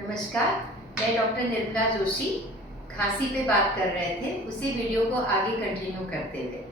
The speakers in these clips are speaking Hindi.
नमस्कार, मैं डॉक्टर निर्मला जोशी खांसी पे बात कर रहे थे। उसी वीडियो को आगे कंटिन्यू करते हुए,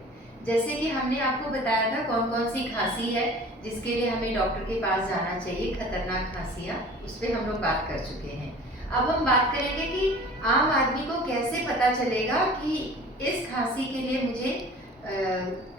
जैसे कि हमने आपको बताया था कौन कौन सी खांसी है जिसके लिए हमें डॉक्टर के पास जाना चाहिए, खतरनाक खांसियाँ, उस पर हम लोग बात कर चुके हैं। अब हम बात करेंगे कि आम आदमी को कैसे पता चलेगा कि इस खांसी के लिए मुझे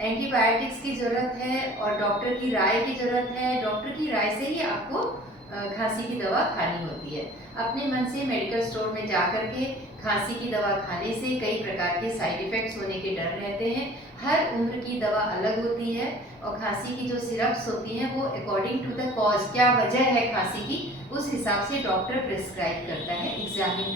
एंटीबायोटिक्स की ज़रूरत है और डॉक्टर की राय की ज़रूरत है। डॉक्टर की राय से ही आपको खांसी की दवा खानी होती है। अपने मन से मेडिकल स्टोर में जा कर के खांसी की दवा खाने से कई प्रकार के साइड इफ़ेक्ट्स होने के डर रहते हैं। हर उम्र की दवा अलग होती है और खांसी की जो सिरप्स होती हैं वो अकॉर्डिंग टू द कॉज, क्या वजह है खांसी की, उस हिसाब से डॉक्टर प्रिस्क्राइब करता है एग्जामिन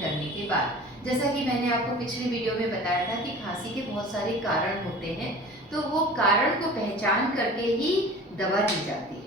करने के बाद। जैसा कि मैंने आपको पिछले वीडियो में बताया था कि खांसी के बहुत सारे कारण होते हैं, तो वो कारण को पहचान करके ही दवा दी जाती है।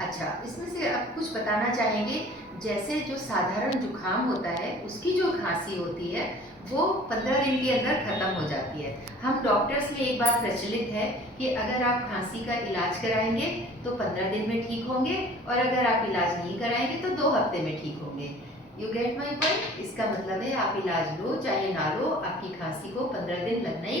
अच्छा, इसमें से आप कुछ बताना चाहेंगे, जैसे जो साधारण जुकाम होता है उसकी जो खांसी होती है वो 15 दिन के अंदर खत्म हो जाती है। हम डॉक्टर्स में एक बात प्रचलित है कि अगर आप खांसी का इलाज कराएंगे तो 15 दिन में ठीक होंगे और अगर आप इलाज नहीं कराएंगे तो 2 हफ्ते में ठीक होंगे। You get my point? इसका मतलब है आप इलाज लो चाहे ना लो, आपकी खांसी को 15 दिन लगना ही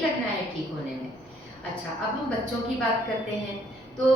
लगना है ठीक होने में। अच्छा, अब हम बच्चों की बात करते हैं। तो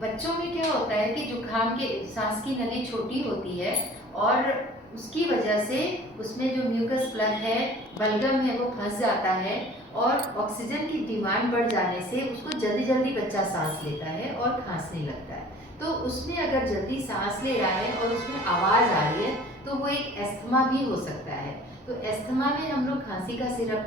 बच्चों में क्या होता है कि जुकाम के सांस की नली छोटी होती है और उसकी वजह से उसमें जो म्यूकस प्लग है, बलगम है, वो फंस जाता है और ऑक्सीजन की डिमांड बढ़ जाने से उसको जल्दी जल्दी बच्चा सांस लेता है और खांसने लगता है। तो उसमें अगर जल्दी सांस ले रहा है और उसमें आवाज़ आ रही है तो वो एक एस्थमा भी हो सकता है। तो एस्थमा में हम लोग खांसी का सिरप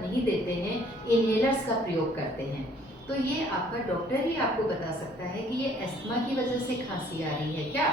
नहीं देते हैं, इनहेलर्स का प्रयोग करते हैं। तो ये आपका डॉक्टर ही आपको बता सकता है कि ये एस्थमा की वजह से खांसी आ रही है क्या।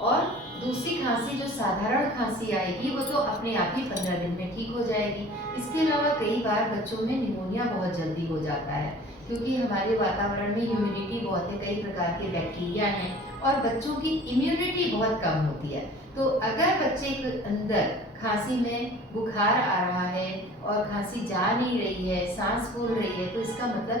और दूसरी खांसी जो साधारण खांसी आएगी वो तो अपने आप ही 15 दिन में ठीक हो जाएगी। इसके अलावा कई बार बच्चों में निमोनिया बहुत जल्दी हो जाता है क्योंकि हमारे वातावरण में ह्यूमिडिटी बहुत है, कई प्रकार के बैक्टीरिया हैं और बच्चों की इम्यूनिटी बहुत कम होती है। तो अगर बच्चे के अंदर खांसी में बुखार आ रहा है और खांसी जा नहीं रही है, सांस फूल रही है, तो इसका मतलब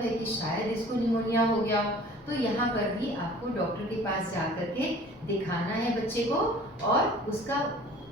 है कि शायद इसको निमोनिया हो गया। तो यहाँ पर भी आपको डॉक्टर के पास जा कर के दिखाना है बच्चे को और उसका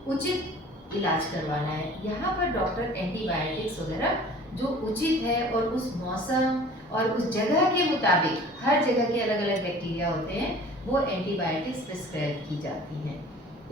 उचित इलाज करवाना है। यहाँ पर डॉक्टर एंटीबायोटिक्स वगैरह जो उचित है और उस मौसम और उस जगह के मुताबिक, हर जगह के अलग अलग बैक्टीरिया होते हैं, वो एंटीबायोटिक्स प्रिस्क्राइब की जाती हैं।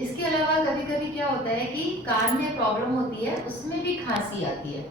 इसके अलावा कभी कभी क्या होता है कि कान में प्रॉब्लम होती है, उसमें भी खांसी आती है,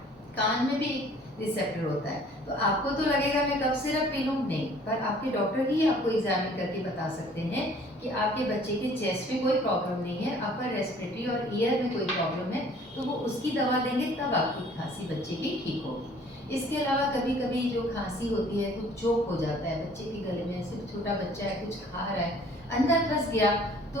कान में भी रिसेप्टर होता है। तो आपको तो लगेगा मैं कब सिरप पी लूँ, नहीं, पर आपके डॉक्टर ही आपको एग्जामिन करके बता सकते हैं कि आपके बच्चे के चेस्ट में कोई प्रॉब्लम नहीं है, अपर रेस्पिरेटरी और ईयर में कोई प्रॉब्लम है, तो वो उसकी दवा देंगे तब आपकी खांसी बच्चे की ठीक होगी। इसके अलावा कभी कभी जो खांसी होती है, कुछ चोक हो जाता है बच्चे के गले में, सिर्फ छोटा बच्चा है, कुछ खा रहा है, अंदर फंस गया, तो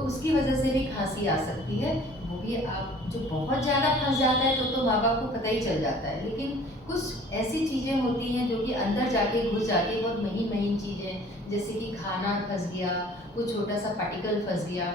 उसकी वजह से भी खांसी आ सकती है। वो भी आप जो बहुत ज़्यादा फंस जाता है तो माँ बाप को पता ही चल जाता है, लेकिन कुछ ऐसी चीज़ें होती हैं जो कि अंदर जाके घुस जाती है, बहुत महीन महीन चीज़ें, जैसे कि खाना फंस गया, कुछ छोटा सा पार्टिकल फंस गया,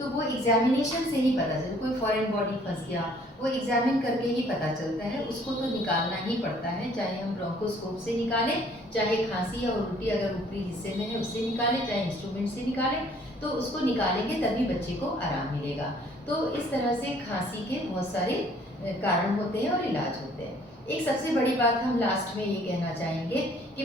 तो वो एग्जामिनेशन से ही पता चलता। कोई फॉरेन बॉडी फंस गया, वो एग्जामिन करके ही पता चलता है, उसको तो निकालना ही पड़ता है, चाहे हम ब्रोंकोस्कोप से निकालें, चाहे खांसी या उल्टी अगर ऊपरी हिस्से में है उससे निकालें, चाहे इंस्ट्रूमेंट से निकालें, तो उसको निकालेंगे तभी बच्चे को आराम मिलेगा। तो इस तरह से खांसी के बहुत सारे कारण होते हैं और इलाज होते हैं। एक सबसे बड़ी बात हम लास्ट में ये कहना चाहेंगे कि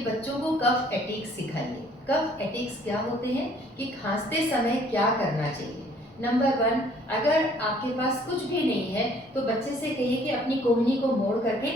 बच्चों को कफ एटिक्स सिखाइए। कफ एटिक्स क्या होते हैं कि खांसते समय क्या करना चाहिए। नंबर 1, अगर आपके पास कुछ भी नहीं है तो बच्चे से कहिए कि अपनी कोहनी को मोड़ करके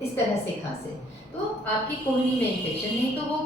इस तरह से खांसे, तो आपकी कोहनी में इन्फेक्शन नहीं, तो वो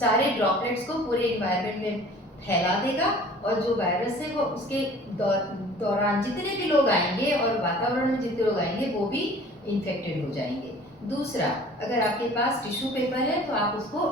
सारे ड्रॉपलेट्स को पूरे इन्वायरमेंट में फैला देगा और जो वायरस है वो उसके दौरान जितने भी लोग आएंगे और वातावरण में जितने लोग आएंगे वो भी इन्फेक्टेड हो जाएंगे। दूसरा, अगर आपके पास टिश्यू पेपर है तो आप उसको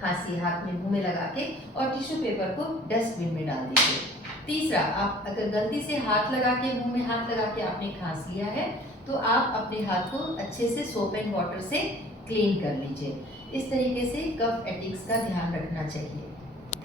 खांसी हाथ में मुंह में लगा के और टिश्यू पेपर को डस्टबिन में डाल दीजिए। तीसरा, आप अगर गलती से हाथ लगा के, मुंह में हाथ लगा के आपने खांस लिया है तो आप अपने हाथ को अच्छे से सोप एंड वाटर से क्लीन कर लीजिए। इस तरीके से कफ एटिक्स का ध्यान रखना चाहिए।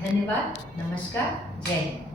धन्यवाद, नमस्कार, जय हिंद।